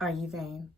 Are you vain?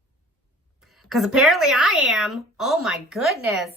Because apparently I am. Oh my goodness.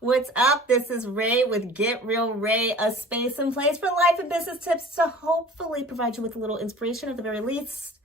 What's up? This is Ray with Get Real Ray, a space and place for life and business tips to hopefully provide you with a little inspiration, at the very least,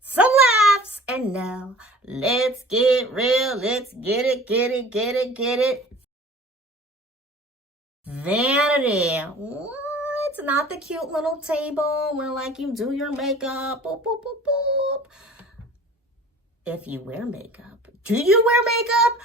some laughs. And now, let's get real. Let's get it. Vanity. What? Not the cute little table where like you do your makeup. Boop, boop, boop, boop. If you wear makeup. Do you wear makeup?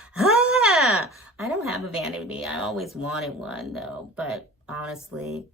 I don't have a vanity. I always wanted one though, but honestly,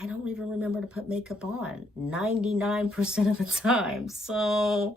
I don't even remember to put makeup on 99% of the time. So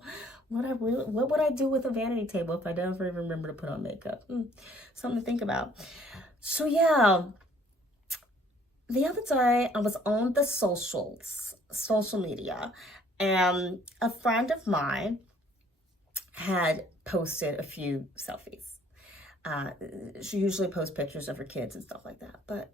what would I do with a vanity table if I never even remember to put on makeup? Something to think about. So yeah, the other day I was on the social media, and a friend of mine had posted a few selfies. She usually posts pictures of her kids and stuff like that. But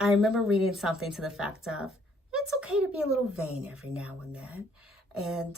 I remember reading something to the fact of, it's okay to be a little vain every now and then. And,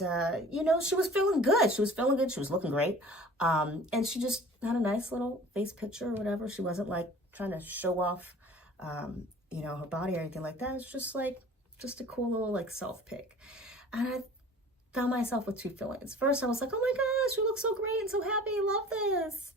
she was feeling good. She was looking great. And she just had a nice little face picture or whatever. She wasn't like trying to show off, her body or anything like that. It's just a cool little like self pic. And I found myself with two feelings. First, I was like, oh my gosh, you look so great and so happy. Love this.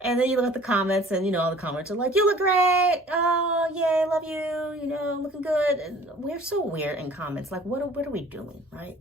And then you look at the comments and, all the comments are like, you look great. Oh, yay, love you. Looking good. And we're so weird in comments. Like, what are we doing, right?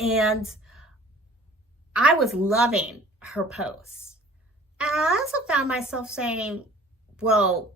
And I was loving her posts. And I also found myself saying, well,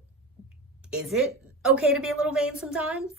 is it okay to be a little vain sometimes?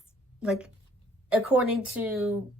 Like, according to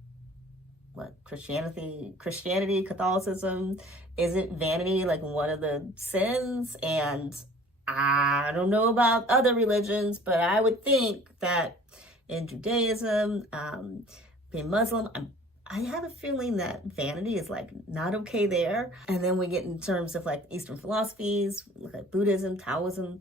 Christianity, Catholicism, isn't vanity like one of the sins? And I don't know about other religions, but I would think that in Judaism, being Muslim, I have a feeling that vanity is like not okay there. And then we get in terms of like Eastern philosophies, like Buddhism, Taoism,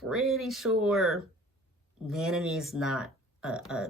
pretty sure vanity is not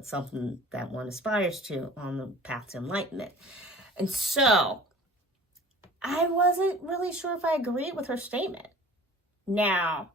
something that one aspires to on the path to enlightenment. And so I wasn't really sure if I agreed with her statement. Now,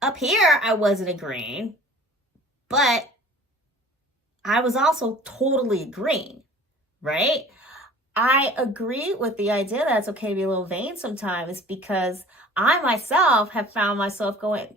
up here, I wasn't agreeing, but I was also totally agreeing, right? I agree with the idea that it's okay to be a little vain sometimes, because I myself have found myself going,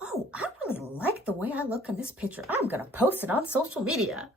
oh, I really like the way I look in this picture. I'm going to post it on social media.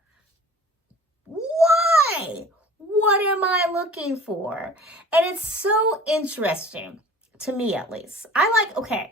Why? What am I looking for? And it's so interesting, to me at least.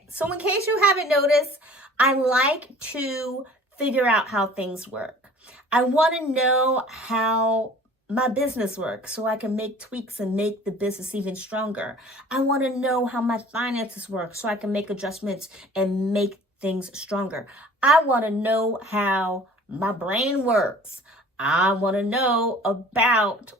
So in case you haven't noticed, I like to figure out how things work. I want to know how my business works so I can make tweaks and make the business even stronger. I want to know how my finances work so I can make adjustments and make things stronger. I want to know how my brain works. I want to know about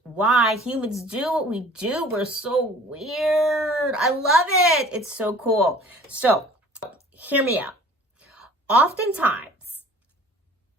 why humans do what we do. We're so weird. I love it. It's so cool. So, hear me out. Oftentimes,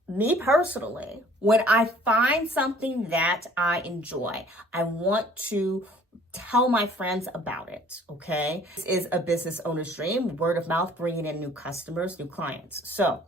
me personally, when I find something that I enjoy, I want to tell my friends about it, okay? This is a business owner's dream, word of mouth, bringing in new customers, new clients. So,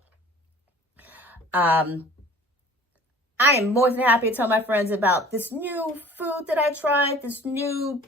I am more than happy to tell my friends about this new food that I tried, this new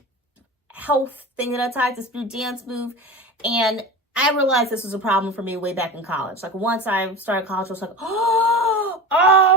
health thing that I tried, this new dance move. And I realized this was a problem for me way back in college. Like once I started college, I was like, oh,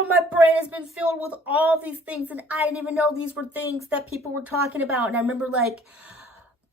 my brain has been filled with all these things. And I didn't even know these were things that people were talking about. And I remember like,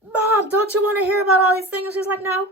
Mom, don't you want to hear about all these things? And she's like, no.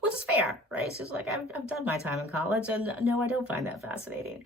Which is fair, right? She's like, I've done my time in college, and no, I don't find that fascinating.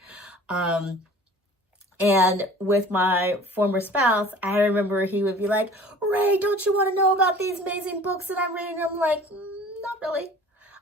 And with my former spouse, I remember he would be like, Ray, don't you want to know about these amazing books that I'm reading? I'm like, not really.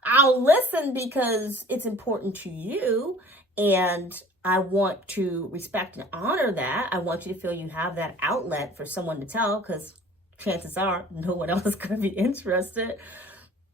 I'll listen because it's important to you, and I want to respect and honor that. I want you to feel you have that outlet for someone to tell, because chances are no one else is going to be interested.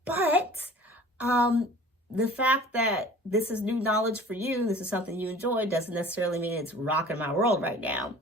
But the fact that this is new knowledge for you, this is something you enjoy, doesn't necessarily mean it's rocking my world right now.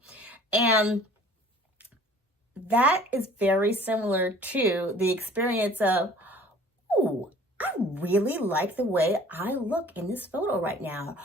And that is very similar to the experience of, ooh, I really like the way I look in this photo right now.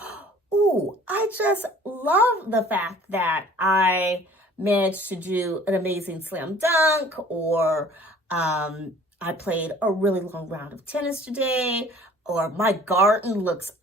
Ooh, I just love the fact that I managed to do an amazing slam dunk, or I played a really long round of tennis today, or my garden looks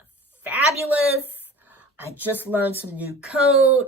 fabulous. I just learned some new code.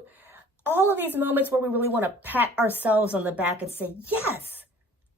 All of these moments where we really want to pat ourselves on the back and say, yes,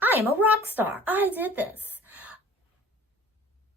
I am a rock star. I did this.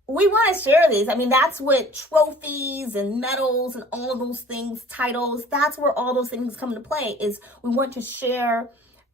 We want to share these. I mean, that's what trophies and medals and all of those things, titles, that's where all those things come into play, is we want to share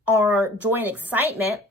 our joy and excitement.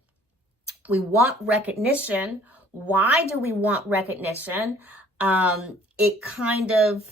We want recognition. Why do we want recognition? It kind of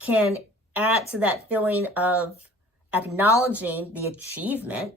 can add to that feeling of acknowledging the achievement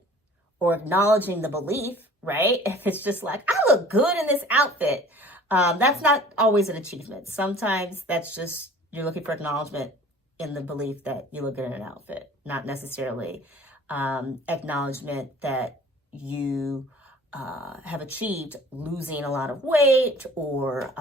or acknowledging the belief, right? If it's just like, I look good in this outfit, that's not always an achievement. Sometimes that's just, you're looking for acknowledgement in the belief that you look good in an outfit, not necessarily acknowledgement that you have achieved losing a lot of weight, or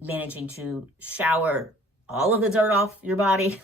managing to shower all of the dirt off your body.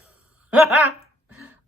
I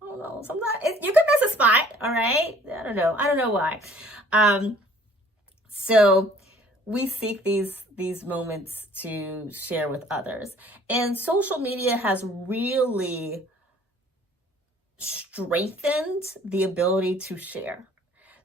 don't know. Sometimes you could miss a spot. All right. I don't know why. So we seek these moments to share with others, and social media has really strengthened the ability to share.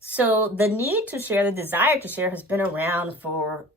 So the need to share, the desire to share, has been around for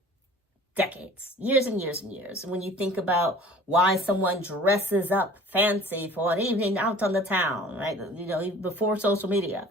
decades, years and years and years. And when you think about why someone dresses up fancy for an evening out on the town, right? You know, before social media,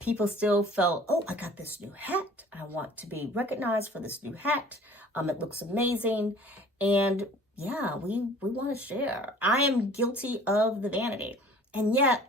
people still felt, oh, I got this new hat. I want to be recognized for this new hat. It looks amazing. And yeah, we want to share. I am guilty of the vanity. And yet,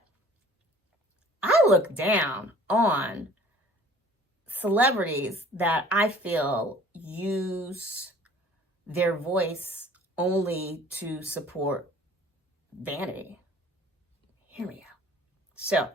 I look down on celebrities that I feel use their voice only to support vanity. Hear me out. So,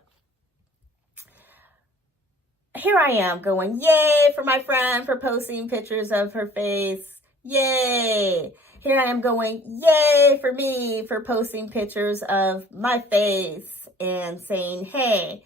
here I am going, yay for my friend for posting pictures of her face. Yay. Here I am going, yay for me for posting pictures of my face and saying, hey,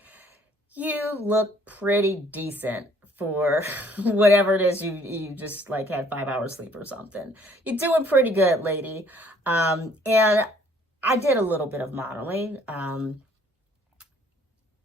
you look pretty decent for whatever it is you just like had 5 hours sleep or something. You're doing pretty good, lady. And I did a little bit of modeling. And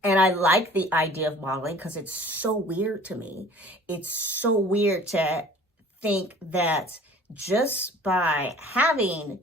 I like the idea of modeling because it's so weird to me. It's so weird to think that just by having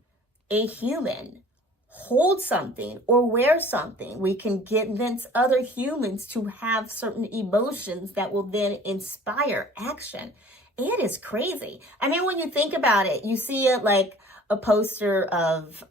a human hold something or wear something, we can convince other humans to have certain emotions that will then inspire action. It is crazy. I mean, when you think about it, you see it like a poster of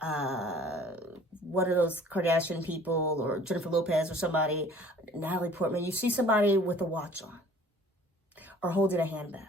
one of those Kardashian people or Jennifer Lopez or somebody, Natalie Portman. You see somebody with a watch on or holding a handbag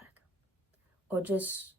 or just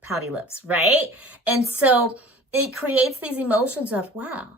pouty lips, right? And so it creates these emotions of, wow,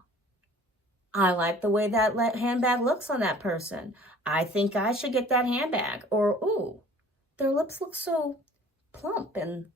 I like the way that handbag looks on that person. I think I should get that handbag. Or, ooh, their lips look so plump and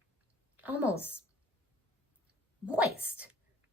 almost moist.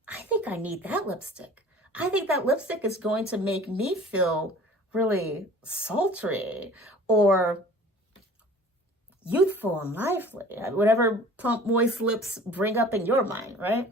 I think I need that lipstick. I think that lipstick is going to make me feel really sultry or youthful and lively. Whatever plump, moist lips bring up in your mind, right?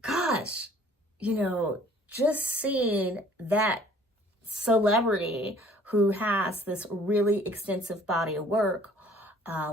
Gosh, you know, just seeing that celebrity who has this really extensive body of work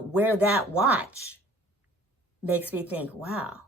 wear that watch makes me think, wow,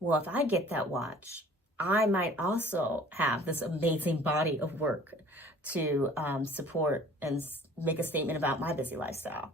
well, if I get that watch, I might also have this amazing body of work to support and make a statement about my busy lifestyle.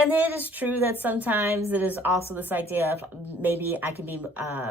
And it is true that sometimes it is also this idea of maybe I can be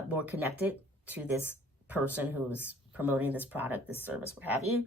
more connected to this person who's promoting this product, this service, what have you.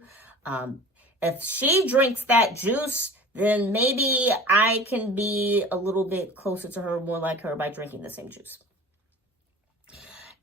If she drinks that juice, then maybe I can be a little bit closer to her, more like her, by drinking the same juice.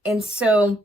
And so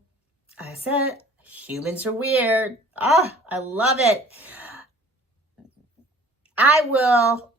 I said, humans are weird. Ah, I love it. I will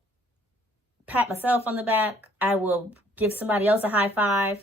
pat myself on the back. I will give somebody else a high five.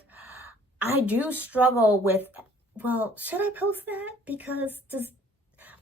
I do struggle with, well, should I post that? Because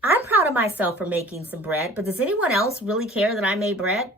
I'm proud of myself for making some bread, but does anyone else really care that I made bread?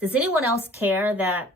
Does anyone else care that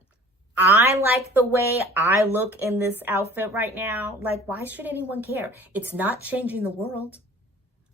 I like the way I look in this outfit right now? Like, why should anyone care? It's not changing the world.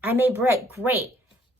I made bread. Great.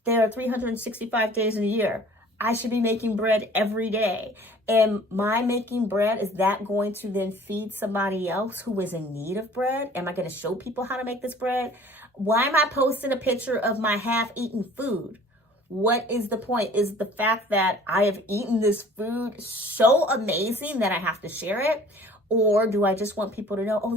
There are 365 days in a year. I should be making bread every day. And my making bread, is that going to then feed somebody else who is in need of bread? Am I going to show people how to make this bread? Why am I posting a picture of my half-eaten food? What is the point? Is the fact that I have eaten this food so amazing that I have to share it? Or do I just want people to know, oh,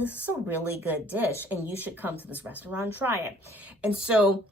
this is a really good dish and you should come to this restaurant and try it? And so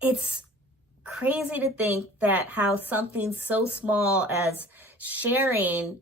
it's crazy to think that how something so small as sharing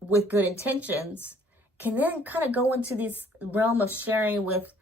with good intentions can then kind of go into this realm of sharing with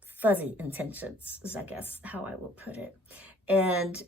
fuzzy intentions, is I guess how I will put it. And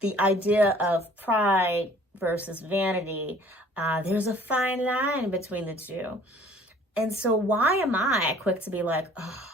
the idea of pride versus vanity, there's a fine line between the two. And so why am I quick to be like, oh,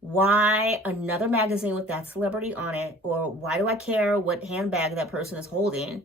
why another magazine with that celebrity on it? Or why do I care what handbag that person is holding?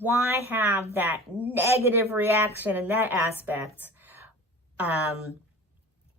Why have that negative reaction in that aspect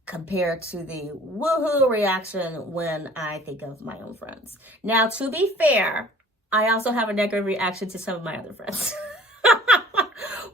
compared to the woohoo reaction when I think of my own friends? Now, to be fair, I also have a negative reaction to some of my other friends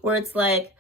where it's like,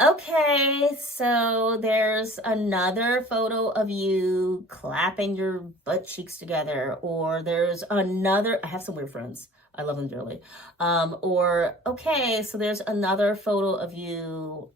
okay, so there's another photo of you clapping your butt cheeks together, or there's another, I have some weird friends, I love them dearly, or okay, so there's another photo of you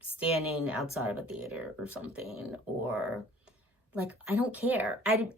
standing outside of a theater or something, or like, I don't care. I don't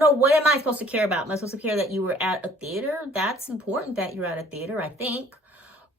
know, what am I supposed to care about? Am I supposed to care that you were at a theater? That's important that you're at a theater, I think.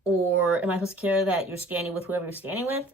Or am I supposed to care that you're standing with whoever you're standing with?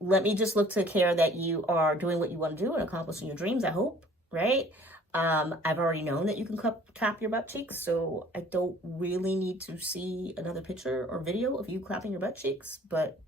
Let me just look to care that you are doing what you want to do and accomplishing your dreams, I hope, right? I've already known that you can tap your butt cheeks, so I don't really need to see another picture or video of you clapping your butt cheeks, but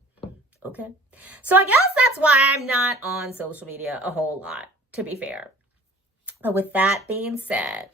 okay. So I guess that's why I'm not on social media a whole lot, to be fair. But with that being said,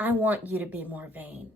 I want you to be more vain,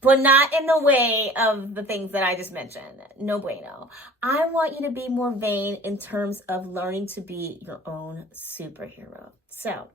but not in the way of the things that I just mentioned. No bueno. I want you to be more vain in terms of learning to be your own superhero. So,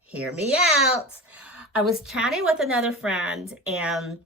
hear me out. I was chatting with another friend, and,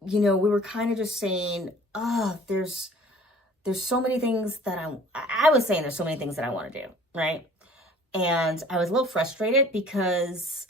we were kind of just saying, oh, there's so many things that I was saying there's so many things that I want to do, right? And I was a little frustrated because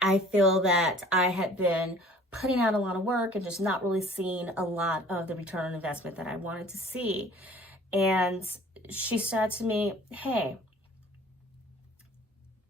I feel that I had been putting out a lot of work and just not really seeing a lot of the return on investment that I wanted to see. And she said to me, hey,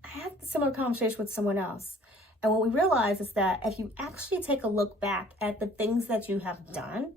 I had a similar conversation with someone else. And what we realized is that if you actually take a look back at the things that you have done,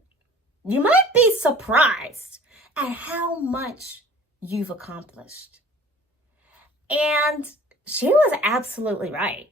you might be surprised at how much you've accomplished. And she was absolutely right.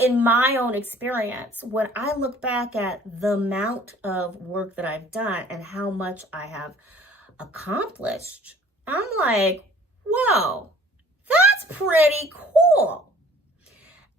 In my own experience, when I look back at the amount of work that I've done and how much I have accomplished, I'm like, whoa, that's pretty cool.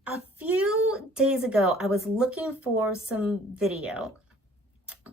A few days ago, I was looking for some video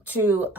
to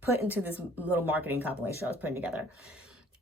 put into this little marketing compilation I was putting together.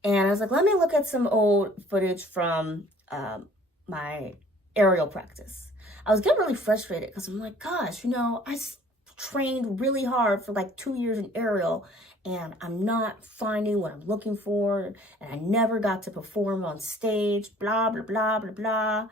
And I was like, let me look at some old footage from my aerial practice. I was getting really frustrated because I'm like, gosh, I trained really hard for like 2 years in aerial, and I'm not finding what I'm looking for, and I never got to perform on stage, blah, blah, blah, blah, blah.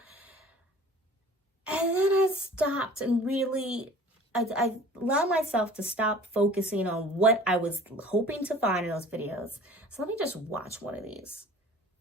And then I stopped and really I allow myself to stop focusing on what I was hoping to find in those videos. So let me just watch one of these.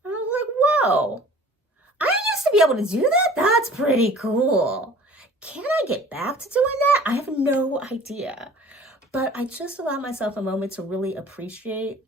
And I was like, whoa, I used to be able to do that? That's pretty cool. Can I get back to doing that? I have no idea. But I just allowed myself a moment to really appreciate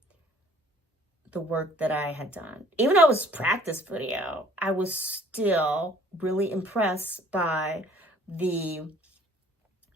the work that I had done. Even though it was practice video, I was still really impressed by the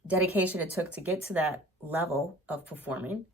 dedication it took to get to that level of performing,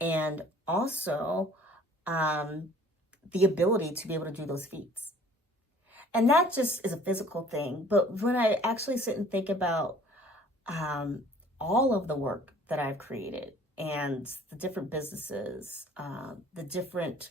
and also the ability to be able to do those feats. And that just is a physical thing. But when I actually sit and think about all of the work that I've created and the different businesses, the different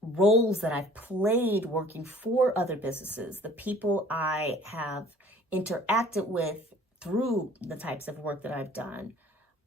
roles that I've played working for other businesses, the people I have interacted with through the types of work that I've done,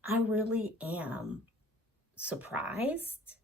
I really am surprised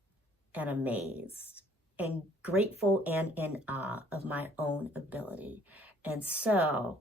and amazed and grateful and in awe of my own ability. And so,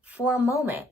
for a moment,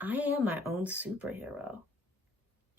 I am my own superhero.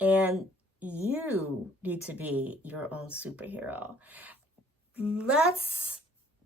And you need to be your own superhero. Let's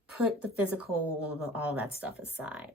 put the physical, all that stuff aside.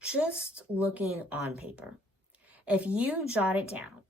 Just looking on paper. If you jot it down,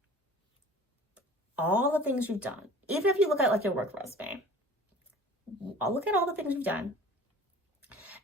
all the things you've done, even if you look at like your work resume, I'll look at all the things you've done,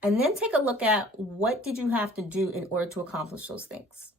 and then take a look at what did you have to do in order to accomplish those things,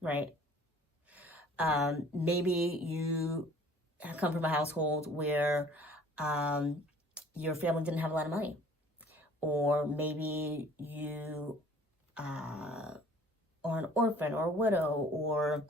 right? Maybe you come from a household where your family didn't have a lot of money, or maybe you are an orphan or a widow, or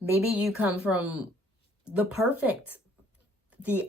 maybe you come from the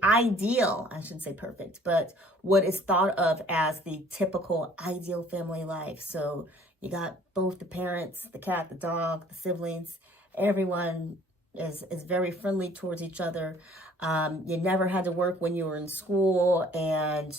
ideal, I shouldn't say perfect, but what is thought of as the typical ideal family life. So you got both the parents, the cat, the dog, the siblings, everyone is very friendly towards each other. You never had to work when you were in school, and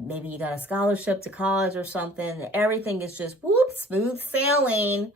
maybe you got a scholarship to college or something. Everything is just whoop, smooth sailing.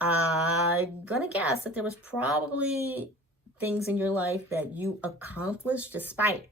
I'm gonna guess that there was probably things in your life that you accomplished despite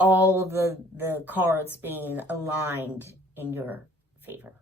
all of the cards being aligned in your favor,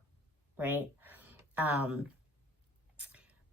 right?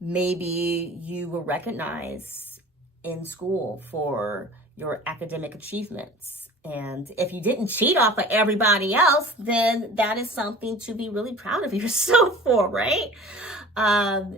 Maybe you were recognized in school for your academic achievements. And if you didn't cheat off of everybody else, then that is something to be really proud of yourself for, right?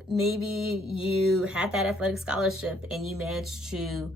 Maybe you had that athletic scholarship and you managed to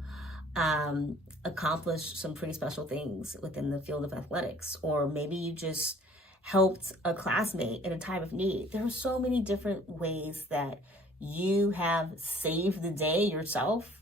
accomplish some pretty special things within the field of athletics. Or maybe you just helped a classmate in a time of need. There are so many different ways that you have saved the day yourself.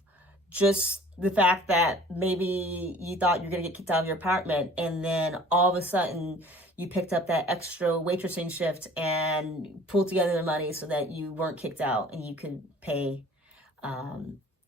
Just the fact that maybe you thought you're going to get kicked out of your apartment, and then all of a sudden you picked up that extra waitressing shift and pulled together the money so that you weren't kicked out and you could pay,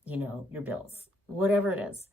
your bills. Whatever it is,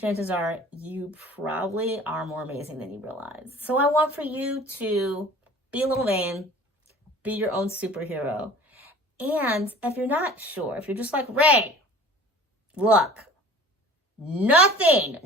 chances are you probably are more amazing than you realize. So I want for you to be a little vain, be your own superhero. And if you're not sure, if you're just like, Ray, look, nothing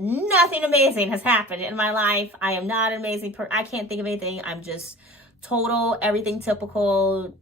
amazing has happened in my life. I am not an amazing person. I can't think of anything. I'm just total, everything typical.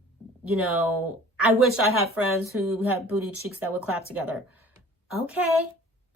I wish I had friends who had booty cheeks that would clap together. Okay,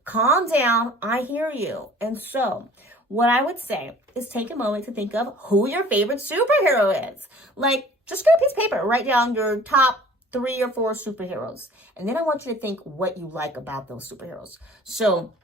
calm down. I hear you. And so what I would say is take a moment to think of who your favorite superhero is. Like, just get a piece of paper, write down your top 3 or 4 superheroes. And then I want you to think what you like about those superheroes. So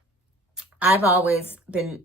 I've always been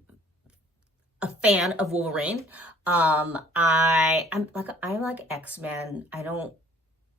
a fan of Wolverine. I'm like X-Men. I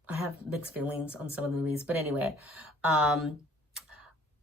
have mixed feelings on some of the movies, but anyway,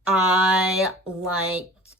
I liked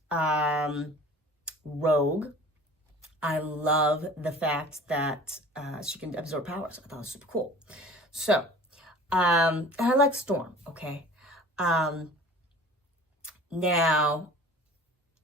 Rogue. I love the fact that she can absorb powers. I thought it was super cool. So and I like Storm, okay? Now,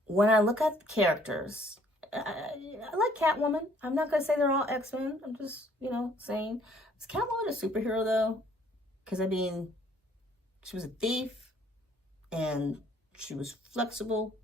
when I look at the characters, I like Catwoman. I'm not going to say they're all X-Men. I'm just, saying. Is Catwoman a superhero, though? Because, I mean, she was a thief, and she was flexible.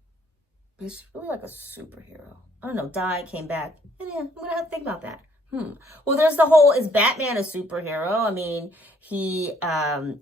But she's really like a superhero. I don't know, died, came back. And yeah, I'm going to have to think about that. Well, there's the whole, is Batman a superhero? I mean, he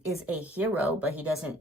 is a hero, but he doesn't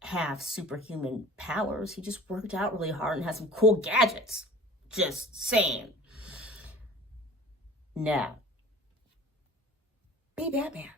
have superhuman powers. He just worked out really hard and has some cool gadgets. Just saying. Now, be Batman.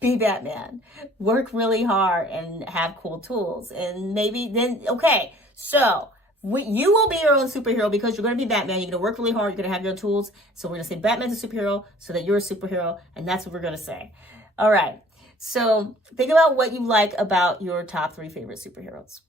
Be Batman. Work really hard and have cool tools. And maybe then, okay, so you will be your own superhero because you're going to be Batman. You're going to work really hard. You're going to have your tools. So we're going to say Batman's a superhero so that you're a superhero. And that's what we're going to say. All right. So think about what you like about your top 3 favorite superheroes.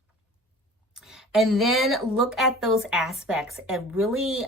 And then look at those aspects and really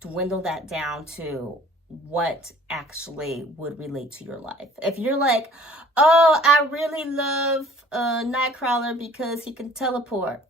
dwindle that down to what actually would relate to your life. If you're like, oh, I really love Nightcrawler because he can teleport.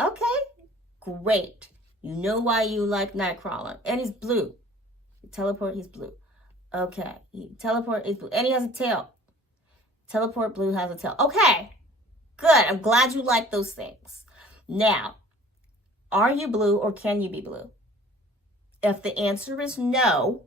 Okay, great. You know why you like Nightcrawler. And he's blue. You teleport, he's blue. Okay, you teleport, he's blue. And he has a tail. Teleport, blue, has a tail. Okay, good. I'm glad you like those things. Now, are you blue or can you be blue? If the answer is no,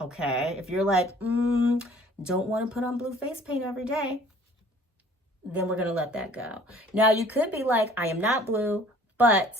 okay, if you're like, don't want to put on blue face paint every day, then we're going to let that go. Now, you could be like, I am not blue, but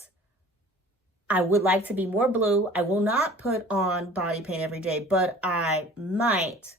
I would like to be more blue. I will not put on body paint every day, but I might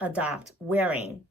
adopt wearing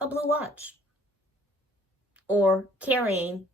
a blue watch or carrying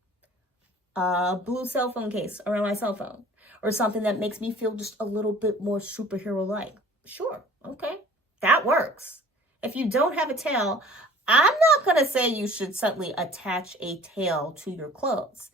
a blue cell phone case around my cell phone or something that makes me feel just a little bit more superhero-like. Sure, okay, that works. If you don't have a tail, I'm not going to say you should suddenly attach a tail to your clothes.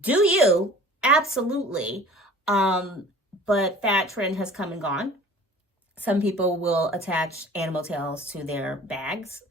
Do you? Absolutely. But that trend has come and gone. Some people will attach animal tails to their bags.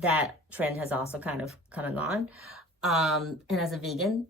That trend has also kind of come and gone. And as a vegan,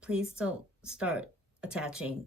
please don't start attaching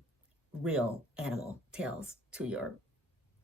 real animal tails to your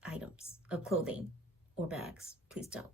items of clothing or bags. Please don't.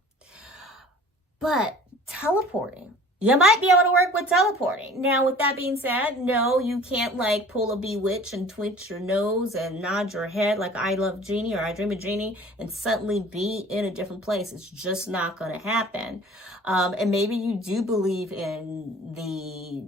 But teleporting, you might be able to work with teleporting. Now, with that being said, no, you can't like pull a bewitch and twitch your nose and nod your head like I love Jeannie or I dream of Jeannie and suddenly be in a different place. It's just not going to happen. And maybe you do believe in the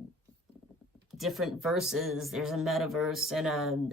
different verses. There's a metaverse and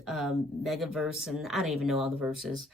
a megaverse, and I don't even know all the verses.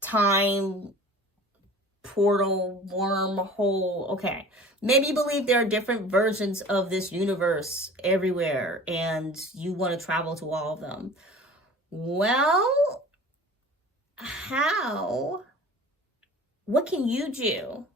Time portal, wormhole. Okay, maybe you believe there are different versions of this universe everywhere and you want to travel to all of them. Well, what can you do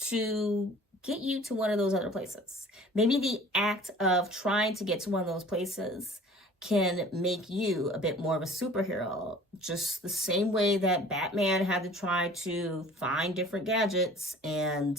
to get you to one of those other places? Maybe the act of trying to get to one of those places can make you a bit more of a superhero, just the same way that Batman had to try to find different gadgets and,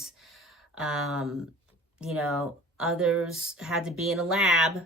others had to be in a lab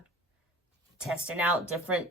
testing out different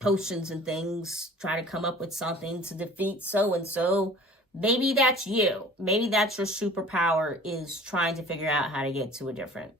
potions and things, trying to come up with something to defeat so-and-so. Maybe that's you. Maybe that's your superpower, is trying to figure out how to get to a different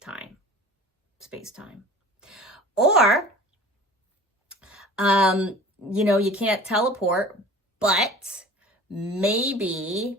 time, space-time. Or, you can't teleport, but maybe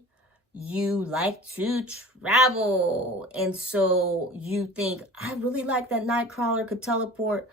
you like to travel. And so you think, I really like that Nightcrawler could teleport.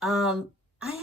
I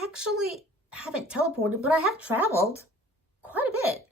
actually haven't teleported, but I have traveled quite a bit.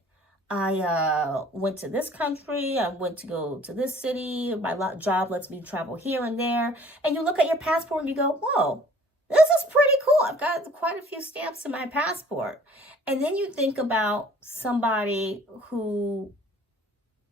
I went to this country. I went to go to this city. My job lets me travel here and there. And you look at your passport and you go, whoa, this is pretty cool. I've got quite a few stamps in my passport. And then you think about somebody who,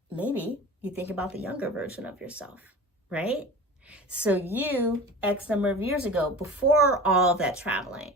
maybe you think about the younger version of yourself, right? So you, X number of years ago, before all that traveling,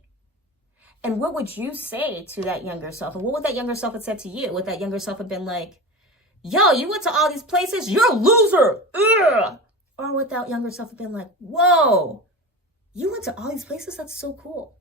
and what would you say to that younger self? And what would that younger self have said to you? Would that younger self have been like, yo, you went to all these places? You're a loser. Ugh. Or would that younger self have been like, whoa, you went to all these places? That's so cool.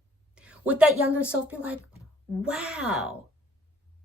Would that younger self be like, wow,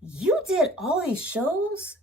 you did all these shows?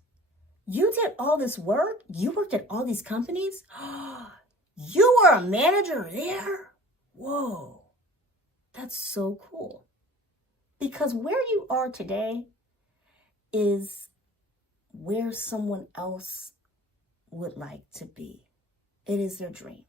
You did all this work? You worked at all these companies? You were a manager there? Whoa, that's so cool. Because where you are today is where someone else would like to be. It is their dream.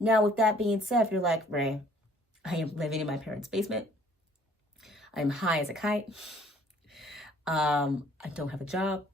Now, with that being said, if you're like, Ray, I am living in my parents' basement. I'm high as a kite. I don't have a job.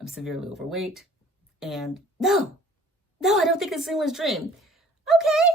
I'm severely overweight. And no, I don't think it's anyone's dream. Okay.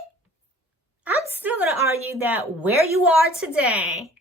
I'm still going to argue that where you are today,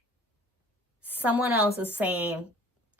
someone else is saying,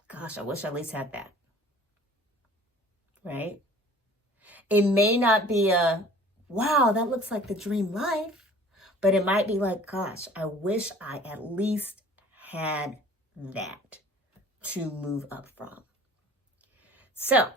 gosh, I wish I at least had that. Right? It may not be a, wow, that looks like the dream life. But it might be like, gosh, I wish I at least had that to move up from. So,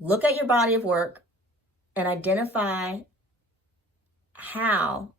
look at your body of work and identify how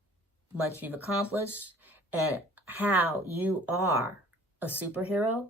much you've accomplished and how you are a superhero.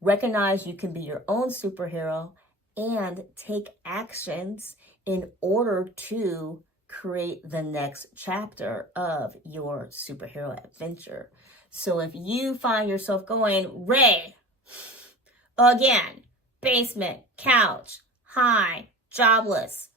Recognize you can be your own superhero and take actions in order to create the next chapter of your superhero adventure. So if you find yourself going, Ray, again, basement, couch, high, jobless,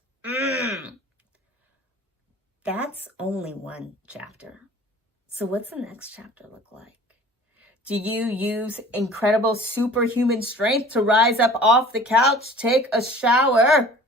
that's only one chapter. So what's the next chapter look like? Do you use incredible superhuman strength to rise up off the couch, take a shower,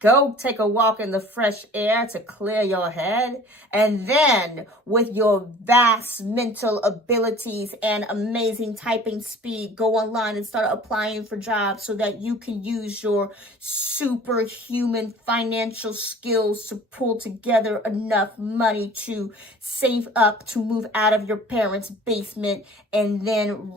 go take a walk in the fresh air to clear your head, and then with your vast mental abilities and amazing typing speed, go online and start applying for jobs so that you can use your superhuman financial skills to pull together enough money to save up to move out of your parents' basement and then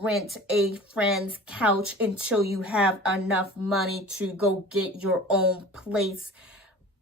rent a friend's couch until you have enough money to go get your own place.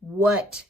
What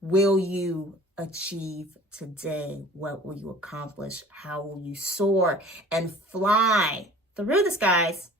will you achieve today? What will you accomplish? How will you soar and fly through the skies,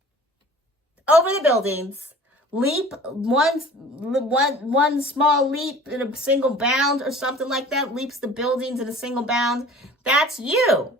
over the buildings, leap one small leap in a single bound or something like that, leaps the buildings in a single bound? That's you.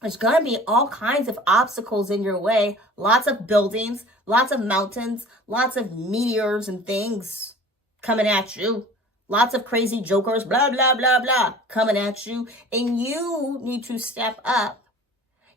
There's going to be all kinds of obstacles in your way, lots of buildings, lots of mountains, lots of meteors and things coming at you, lots of crazy jokers, blah, blah, blah, blah, coming at you. And you need to step up.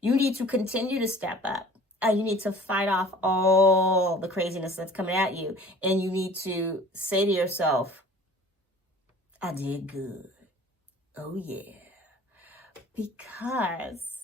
You need to continue to step up. You need to fight off all the craziness that's coming at you. And you need to say to yourself, I did good. Oh, yeah. Because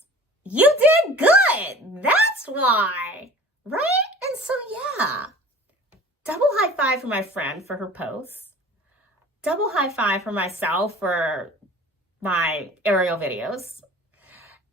you did good. That's why. Right? And so, yeah. Double high five for my friend for her post. Double high five for myself for my aerial videos.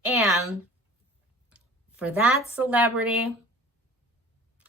And for that celebrity,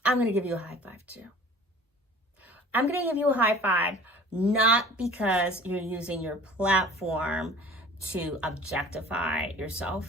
I'm going to give you a high five too. I'm going to give you a high five not because you're using your platform to objectify yourself.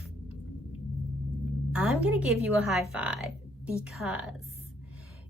I'm going to give you a high five because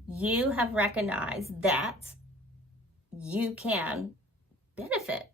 you have recognized that you can benefit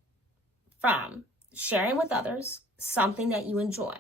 from sharing with others something that you enjoy.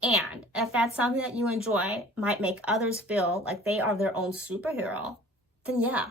And if that's something that you enjoy might make others feel like they are their own superhero, then yeah,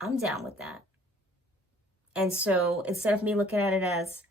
I'm down with that. And so instead of me looking at it as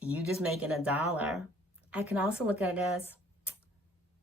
you just making $1, I can also look at it as,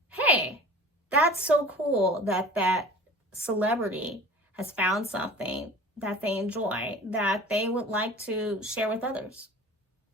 hey, that's so cool that that celebrity has found something that they enjoy, that they would like to share with others.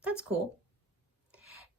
That's cool.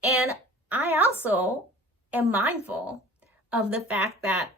And I also am mindful of the fact that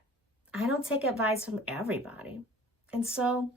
I don't take advice from everybody. And so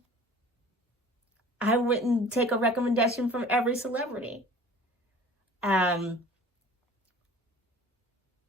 I wouldn't take a recommendation from every celebrity.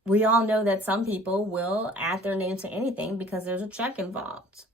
We all know that some people will add their name to anything because there's a check involved.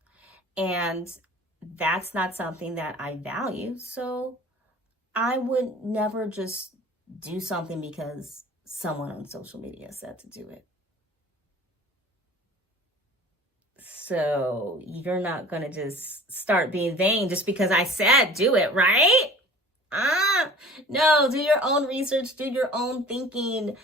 And that's not something that I value. So I would never just do something because someone on social media said to do it. So you're not going to just start being vain just because I said do it, right? No, do your own research, do your own thinking,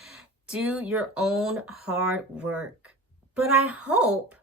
do your own hard work. But I hope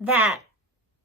that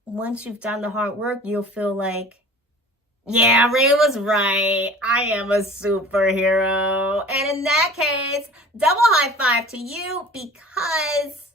once you've done the hard work, you'll feel like, yeah, Ray was right. I am a superhero. And in that case, double high five to you, because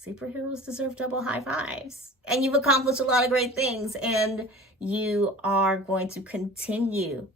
superheroes deserve double high fives. And you've accomplished a lot of great things, and you are going to continue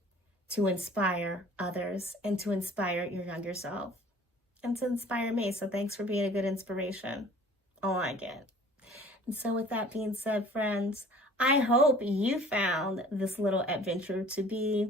to inspire others and to inspire your younger self and to inspire me. So thanks for being a good inspiration. I like it. And so with that being said, friends, I hope you found this little adventure to be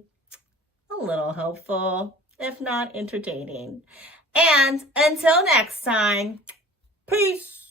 a little helpful, if not entertaining. And until next time, peace.